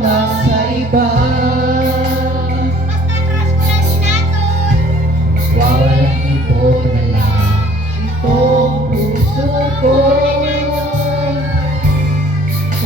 lamang sa iba. Wawalang ipo na lang itong puso ko.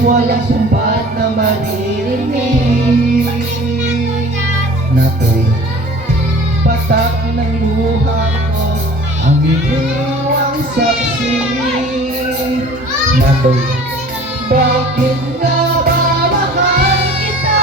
Walang sumbat na maririnig. Natoy, patak ng luha ko, ang iyong ang saksi. Natoy, bakit nga ba mahal kita?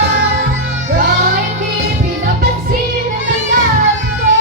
Kahit di pinapansin ang lahat ko,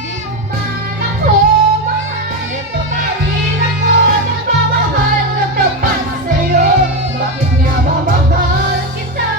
di mo man ako mahal. Ito pa rin ako nagmamahal na tapat sa'yo. Bakit nga ba mahal kita?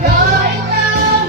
Kahit na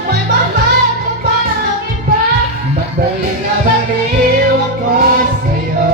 may mahal ka pa ng iba. Ba't balik na baliw ako sa'yo?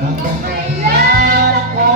Hanggang kailan ako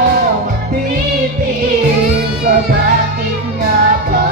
magtitiis sa bakit nga ba?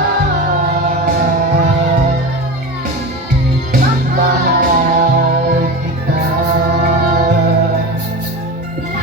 Mahal kita.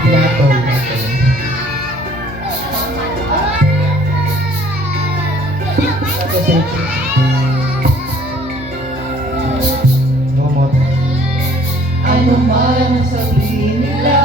Natoy, natoy. Gumot. Ano man ang sabihin nila,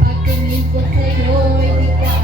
Pagtingin ko sa'yo, hindi ka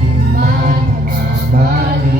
di man mamahalin.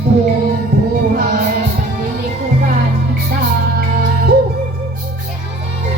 Buong buhay, Nilikuran kita.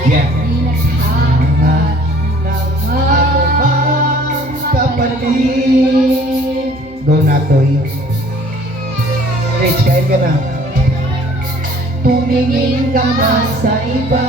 yeah. Di naghahanap ng anumang kapalit. Go Natoy. Rich, kain ka na. Tumingin ka man sa iba.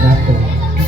Natoy.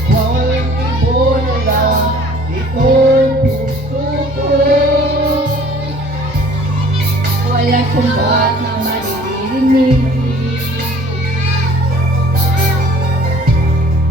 Walang ibo na lang itong puso ko. Wala sumbat na maririnig.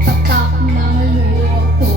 Tatak ng luha ko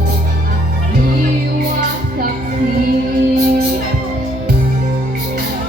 at iwas saksi.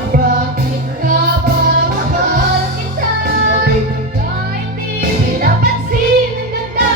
Bakit Ka ba mahal kita? Kahit di pinapansin ang ganda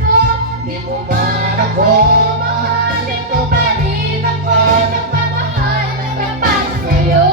ko, di mo man ako mahal. Ito pa rin ako nagmamahal na tapat sa'yo.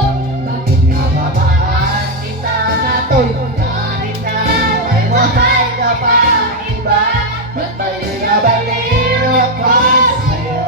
Bakit nga ba mahal kita? Natoy. Kahit na may mahal ka pa iba, ba't baliw ako sa'yo?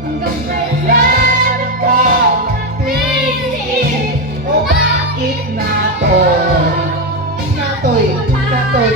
Hanggang kailan ako magtitiis? O bakit Natoy. Natoy. Natoy.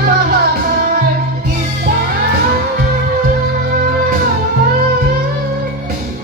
mahal kita?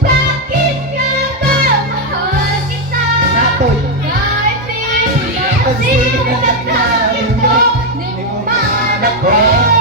Bakit nga ba mahal kita? Natoy. Kahit di pinapansin ang tatawin ko, di mo man ako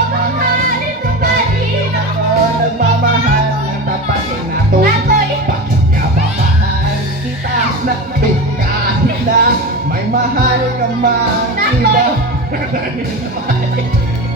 mahal. Ito pa rin ako. Nagmamahal ng tapat ni Natoy. Natoy. Bakit nga ba mahal kita? Natoy, kahit na may mahal ka man iba.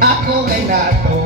Ako kay Natoy.